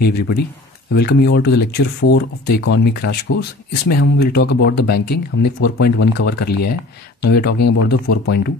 Hey everybody, welcome you all to the lecture 4 of the economy crash course. इसमें हम will talk about the banking. हमने 4.1 cover कर लिया है. Now we are talking about the 4.2.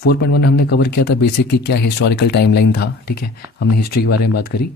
4.1 हमने cover किया था बेसिक की क्या हिस्टोरिकल टाइमलाइन था, ठीक है. हमने हिस्ट्री के बारे में बात करी,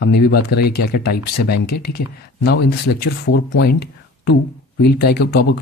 हमने भी बात करा कि क्या क्या टाइप्स है बैंक के, ठीक है. Now in this lecture 4.2 we will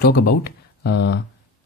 talk about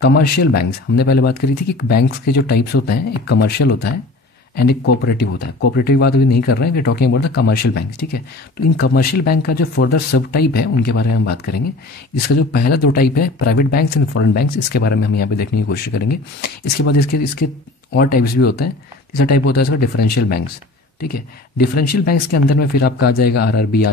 commercial banks. हमने पहले बात करी थी कि बैंक्स के जो टाइप्स होते हैं, एक कमर्शियल होता है एंड एक कोऑपरेटिव होता है. कोऑपरेटिव बात अभी नहीं कर रहे हैं, we are talking about the commercial banks, ठीक है. तो इन कमर्शियल बैंक का जो फर्दर सब टाइप है उनके बारे में हम बात करेंगे. इसका जो पहला दो टाइप है private banks and foreign banks, इसके बारे में हम यहाँ पे देखने की कोशिश करेंगे. इसके बाद इसके और टाइप्स भी होते हैं. तीसरा टाइप होता है इसका डिफरेंशियल बैंक्स, ठीक है. डिफरेंशियल बैंक्स के अंदर में फिर आपका आ जाएगा आरआरबी आ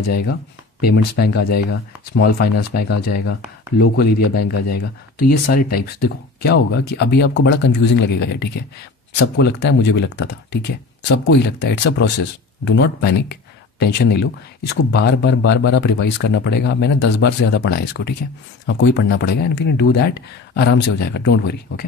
जाएगा, पेमेंट्स बैंक आ जाएगा, स्मॉल फाइनेंस बैंक आ जाएगा, लोकल एरिया बैंक आ जाएगा. तो ये सारे टाइप्स देखो क्या होगा कि अभी आपको बड़ा कंफ्यूजिंग लगेगा ये, ठीक है. सबको लगता है, मुझे भी लगता था, ठीक है. सबको ही लगता है. It's a process, do not panic, tension नहीं लो. इसको बार बार आप रिवाइज करना पड़ेगा. मैंने 10 बार से ज़्यादा पढ़ा है इसको, ठीक है. आपको ही पढ़ना पड़ेगा एंड फिर डू दैट, आराम से हो जाएगा. Don't worry, okay.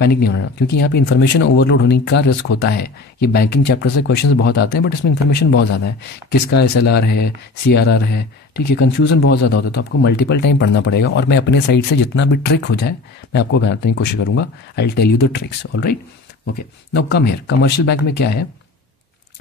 पैनिक नहीं होना, क्योंकि यहाँ पे इन्फॉर्मेशन ओवरलोड होने का रिस्क होता है. ये बैंकिंग चैप्टर से क्वेश्चंस बहुत आते हैं बट इसमें इन्फॉर्मेशन बहुत ज़्यादा है. किसका एसएलआर है, सीआरआर है, ठीक है. कंफ्यूजन बहुत ज़्यादा होता है, तो आपको मल्टीपल टाइम पढ़ना पड़ेगा. और मैं अपने साइड से जितना भी ट्रिक हो जाए मैं आपको बताने की कोशिश करूंगा. I will tell you the tricks, alright. Okay, now come here. Commercial bank में क्या है,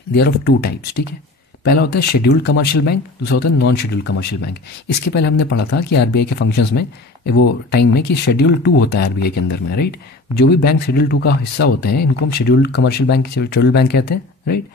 they are of two types, ठीक है. पहला होता है शेड्यूल्ड कमर्शियल बैंक, दूसरा होता है नॉन शेड्यूल्ड कमर्शियल बैंक. इसके पहले हमने पढ़ा था कि आरबीआई के फंक्शंस में वो टाइम में कि शेड्यूल 2 होता है आरबीआई के अंदर में, राइट. जो भी बैंक शेड्यूल 2 का हिस्सा होते हैं इनको हम scheduled commercial bank, schedule bank कहते हैं, राइट.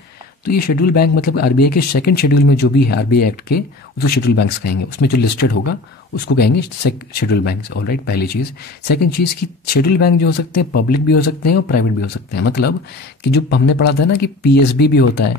तो ये शेड्यूल बैंक मतलब आरबीआई के सेकंड शेड्यूल में जो भी है आरबीआई एक्ट के, उसको शेड्यूल बैंक्स कहेंगे. उसमें जो लिस्टेड होगा उसको कहेंगे शेड्यूल बैंक्स, ऑलराइट. पहली चीज़. सेकंड चीज़ की शेड्यूल बैंक जो हो सकते हैं पब्लिक भी हो सकते हैं और प्राइवेट भी हो सकते हैं. मतलब कि जो हमने पढ़ा था ना कि पीएसबी भी होता है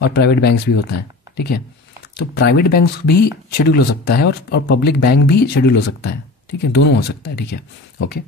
और प्राइवेट बैंक्स भी होता है, ठीक है. तो प्राइवेट बैंक्स भी शेड्यूल हो सकता है और पब्लिक बैंक भी शेड्यूल हो सकता है, ठीक है. दोनों हो सकता है, ठीक है. ओके.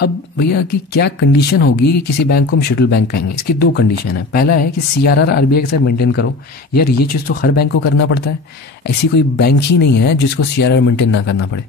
अब भैया कि क्या कंडीशन होगी कि किसी बैंक को हम शेड्यूल बैंक कहेंगे. इसकी दो कंडीशन है. पहला है कि सीआरआर आरबीआई के साथ मेंटेन करो. यार ये चीज़ तो हर बैंक को करना पड़ता है. ऐसी कोई बैंक ही नहीं है जिसको सीआरआर मेंटेन ना करना पड़े.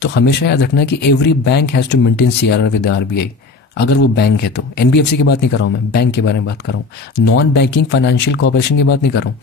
तो हमेशा याद रखना कि every bank has to maintain CRR with RBI. अगर वो बैंक है तो. एनबीएफसी की बात नहीं कर रहा हूँ मैं, बैंक के बारे में बात कर रहा हूँ. नॉन बैंकिंग फाइनेंशियल कॉर्पोरेशन की बात नहीं कर रहा हूँ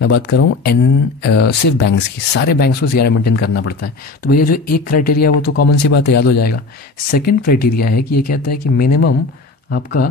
मैं, बात कर रहा हूँ सिर्फ बैंक्स की. सारे बैंक्स को सीआरआर मेंटेन करना पड़ता है. तो भैया जो एक क्राइटेरिया है वो तो कॉमन सी बात है, याद हो जाएगा. सेकंड क्राइटेरिया है कि ये कहता है कि मिनिमम आपका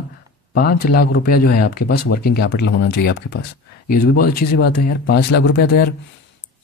5 लाख रुपया जो है आपके पास वर्किंग कैपिटल होना चाहिए आपके पास. ये भी बहुत अच्छी सी बात है यार. 5 लाख रुपया तो यार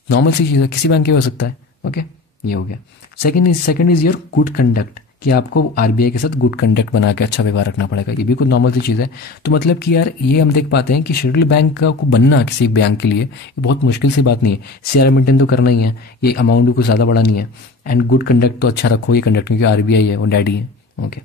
नॉर्मल सी चीज़ है, किसी बैंक के हो सकता है. ओके, ये हो गया. Second is your good conduct, कि आपको आरबीआई के साथ गुड कंडक्ट बना के अच्छा व्यवहार रखना पड़ेगा. ये भी कुछ नॉर्मल सी चीज़ है. तो मतलब कि यार ये हम देख पाते हैं कि शेड्यूल बैंक को बनना किसी बैंक के लिए ये बहुत मुश्किल सी बात नहीं है. सीआरआर मेंटेन तो करना ही है, ये अमाउंट भी कुछ ज़्यादा बड़ा नहीं है. एंड गुड कंडक्ट तो अच्छा रखो ये कंडक्ट, क्योंकि आरबीआई है, वो डैडी है. ओके.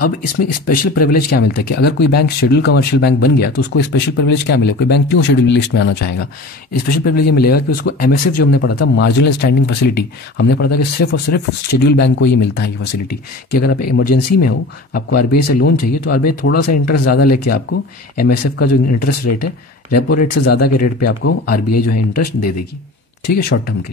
अब इसमें स्पेशल प्रिविलेज क्या मिलता है कि अगर कोई बैंक शेड्यूल कमर्शियल बैंक बन गया तो उसको स्पेशल प्रिविलेज क्या मिले. कोई बैंक क्यों शेड्यूल लिस्ट में आना चाहेगा. स्पेशल प्रिविलेज ये मिलेगा कि उसको एमएसएफ जो हमने पढ़ा था, मार्जिनल स्टैंडिंग फैसिलिटी, हमने पढ़ा था कि सिर्फ और सिर्फ शेड्यूल बैंक को ये मिलता है ये फैसिलिटी, कि अगर आप इमरजेंसी में हो, आपको आरबीआई से लोन चाहिए तो आरबीआई थोड़ा सा इंटरेस्ट ज़्यादा लेके आपको एमएसएफ का जो इंटरेस्ट रेट है, रेपो रेट से ज़्यादा के रेट पर आपको आरबीआई जो है इंटरेस्ट दे देगी, ठीक है, शॉर्ट टर्म के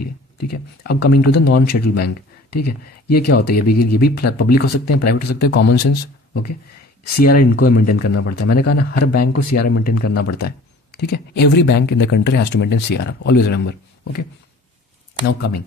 लिए, ठीक है. अब coming to the non schedule bank, ठीक है. ये क्या होता है, ये भी पब्लिक हो सकते हैं, प्राइवेट हो सकते हैं, कॉमन सेंस. ओके. सीआरआर इनको मेंटेन करना पड़ता है. मैंने कहा ना हर बैंक को सीआरआर मेंटेन करना पड़ता है, ठीक है. Every bank in the country has to maintain CRR, always remember. Okay. Now coming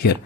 here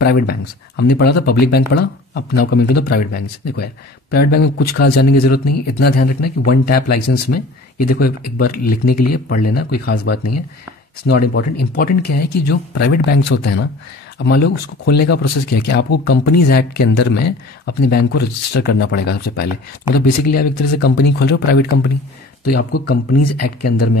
private banks. हमने पढ़ा था पब्लिक बैंक पढ़ा. अब now coming to the private banks. देखो यार प्राइवेट बैंक में कुछ खास जानने की जरूरत नहीं है. इतना ध्यान रखना कि वन टैप लाइसेंस में ये देखो एक बार लिखने के लिए पढ़ लेना, कोई खास बात नहीं है. It's not important. इंपॉर्टेंट क्या है कि जो प्राइवेट बैंक्स होते हैं ना, अब मान लो उसको खोलने का प्रोसेस क्या है कि आपको कंपनीज एक्ट के अंदर में अपने बैंक को रजिस्टर करना पड़ेगा सबसे पहले. मतलब बेसिकली आप एक तरह से कंपनी खोल रहे हो, प्राइवेट कंपनी, तो आपको कंपनीज एक्ट के अंदर में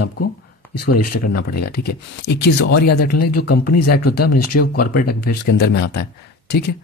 आपको इसको रजिस्टर करना पड़ेगा, ठीक है. एक चीज़ और याद रख लेना, जो कंपनीज एक्ट होता है मिनिस्ट्री ऑफ कॉर्पोरेट अफेयर्स के अंदर में आता है, ठीक है.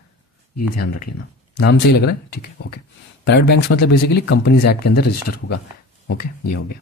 ये ध्यान रख लेना, नाम सही लग रहा है, ठीक है. ओके. प्राइवेट बैंक्स मतलब बेसिकली कंपनीज एक्ट के अंदर रजिस्टर होगा. ओके, ये हो गया.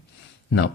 नाउ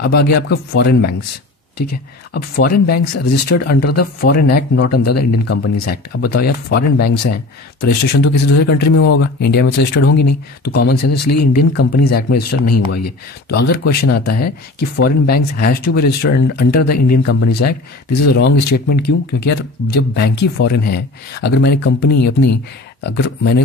अब आ गया आपका फॉरेन बैंक्स, ठीक है. अब foreign banks registered under the foreign act, not under the Indian companies act. अब बताओ यार फॉरेन बैंक्स हैं तो रजिस्ट्रेशन तो किसी दूसरे कंट्री में हुआ होगा, इंडिया में तो रजिस्टर्ड होंगी नहीं, तो कॉमन सेंस इसलिए इंडियन कंपनीज एक्ट में रजिस्टर नहीं हुआ ये. तो अगर क्वेश्चन आता है कि foreign banks has to be registered under the Indian companies act, this is a wrong statement. क्यों? क्योंकि यार जब बैंक ही फॉरेन है, अगर मैंने कंपनी अपनी अगर मैंने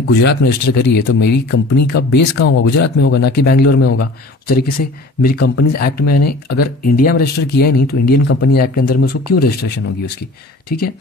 गुजरात में रजिस्टर करी है तो मेरी कंपनी का बेस कहाँ होगा, गुजरात में होगा, ना कि बैंगलोर में होगा। उस तरीके से मेरी कंपनीज एक्ट में मैंने अगर इंडिया में रजिस्टर किया ही नहीं तो इंडियन कंपनी एक्ट के अंदर में उसको क्यों रजिस्ट्रेशन होगी उसकी, ठीक है।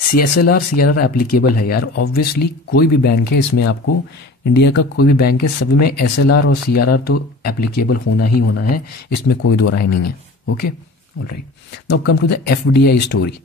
CSLR CRR एप्लीकेबल है यार, ऑब्वियसली कोई भी बैंक है इसमें, आपको इंडिया का कोई भी बैंक है सभी में SLR और CRR तो एप्लीकेबल होना ही होना है, इसमें कोई दो राय नहीं है। Okay, alright, now come to the FDI story.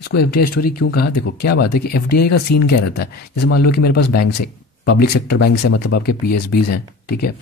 इसको FDI स्टोरी क्यों कहा, देखो क्या बात है कि FDI का सीन क्या रहता है। जैसे मान लो कि मेरे पास बैंक से पब्लिक सेक्टर बैंक से मतलब आपके PSBs हैं, ठीक है,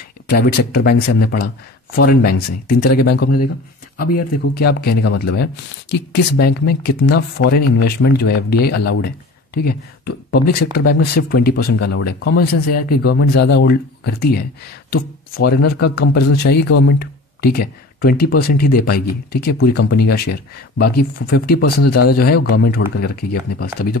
प्राइवेट सेक्टर बैंक से हमने पढ़ा, फॉरेन बैंक से, 3 तरह के बैंक हमने देखा। अब यार देखो क्या आप कहने का मतलब है कि किस बैंक में कितना फॉरेन इन्वेस्टमेंट जो है FDI अलाउड है, ठीक है। तो पब्लिक सेक्टर बैंक में सिर्फ 20% का अलाउड है। कॉमन सेंस है यार कि गवर्नमेंट ज़्यादा होल्ड करती है तो फॉरेनर का कंपेरिजन चाहिए गवर्नमेंट, ठीक है, 20% ही दे पाएगी, ठीक है, पूरी कंपनी का शेयर, बाकी 50% से ज़्यादा जो है वो गवर्नमेंट होल्ड करके रखेगी अपने पास, तभी तो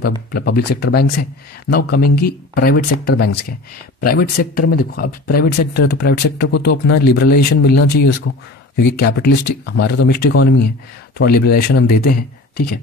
पब्लिक सेक्टर बैंक है। नाउ कमिंग की प्राइवेट सेक्टर बैंक्स के, प्राइवेट सेक्टर में देखो अब प्राइवेट सेक्टर है तो प्राइवेट सेक्टर को तो अपना लिबरलाइजेशन मिलना चाहिए उसको, क्योंकि कैपिटलिस्टिक हमारा तो मिक्स्ड इकोनॉमी है, थोड़ा लिबरलाइजेशन हम देते हैं, ठीक है,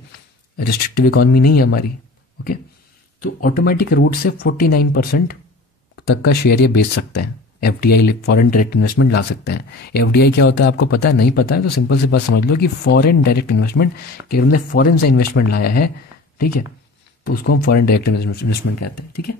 रिस्ट्रिक्टिव इकोनॉमी नहीं है हमारी। ओके, तो ऑटोमेटिक रूट से 49% तक का शेयर ये बेच सकते हैं, FDI फॉरेन डायरेक्ट इन्वेस्टमेंट ला सकते हैं। FDI क्या होता है आपको पता है, नहीं पता है तो सिंपल सी बात समझ लो कि फॉरेन डायरेक्ट इन्वेस्टमेंट, कि हमने फॉरेन से इन्वेस्टमेंट लाया है, ठीक है, तो उसको हम फॉरेन डायरेक्ट इन्वेस्टमेंट कहते हैं, ठीक है।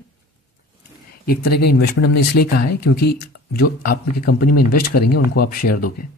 एक तरह का इन्वेस्टमेंट हमने इसलिए कहा है क्योंकि जो आपकी कंपनी में इन्वेस्ट करेंगे उनको आप शेयर दोगे,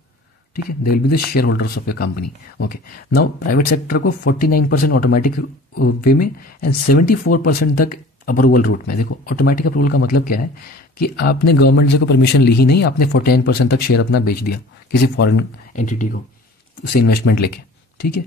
ठीक है, they will be the share holders of your company. Okay, now private sector को 49% ऑटोमेटिक वे में एंड 74% तक अप्रूवल रूट में। देखो ऑटोमेटिक अप्रूवल का मतलब क्या है कि आपने गवर्नमेंट से कोई परमिशन ली ही नहीं, आपने 49% तक शेयर अपना बेच दिया किसी फॉरेन एंटिटी को उसे इन्वेस्टमेंट लेके, ठीक है,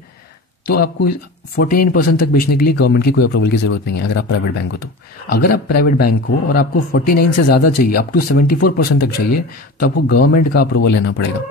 तो आपको 49% तक बेचने के लिए गवर्नमेंट की कोई अप्रूवल की जरूरत नहीं है अगर आप प्राइवेट बैंक हो तो। अगर आप प्राइवेट बैंक हो और आपको 49 से ज्यादा चाहिए, अप टू 74% तक चाहिए, तो आपको गवर्नमेंट का अप्रूवल लेना पड़ेगा,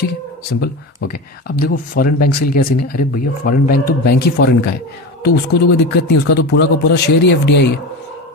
ठीक है, सिंपल। ओके, अब देखो फॉरेन बैंक से क्या सीन है, अरे भैया फॉरेन बैंक तो बैंक ही फॉरेन का है तो उसको तो कोई दिक्कत नहीं, उसका तो पूरा का पूरा शेयर ही FDI है,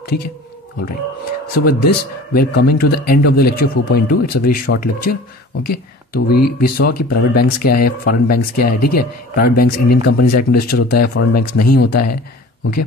ठीक है, alright. So with this we are coming to the end of the lecture 4.2। It's a very short lecture. Okay, तो वी सॉ कि प्राइवेट बैंक्स क्या है, फॉरेन बैंक्स क्या है, ठीक है। Private banks Indian companies act में रजिस्टर होता है, फॉरेन बैंक्स नहीं होता है। ओके,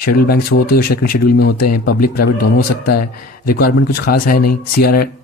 शेड्यूल बैंक्स होते हैं, सेकंड शेड्यूल में होते हैं, पब्लिक प्राइवेट दोनों हो सकता है, रिक्वायरमेंट कुछ खास है नहीं,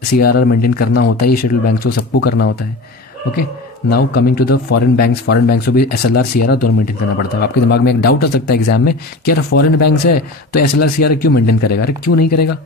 CRR मेंटेन करना होता है, ये शेड्यूल बैंक्स को सबको करना होता है। Okay, now coming to the foreign banks को भी SLR CRR दोनों मेंटेन करना पड़ता है। आपके दिमाग में एक डाउट आ सकता है एग्जाम में कि यार फॉरेन बैंक्स है तो SLR CRR क्यों मेंटेन करेगा, अरे क्यों नहीं करेगा,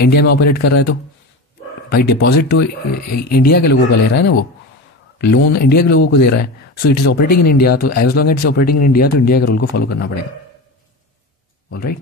इंडिया में ऑपरेट कर रहा है तो भाई डिपॉजिट तो इंडिया के लोगों का ले रहा है ना, वो लोन इंडिया के लोगों को दे रहा है, so it is operating in India, तो as long it's operating in India तो इंडिया के रूल को फॉलो करना पड़ेगा। Alright,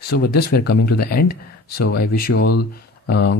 so with this we are coming to the end, so I wish you all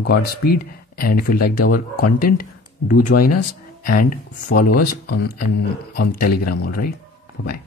godspeed, and if you like our content do join us and follow us on Telegram. All right, bye bye.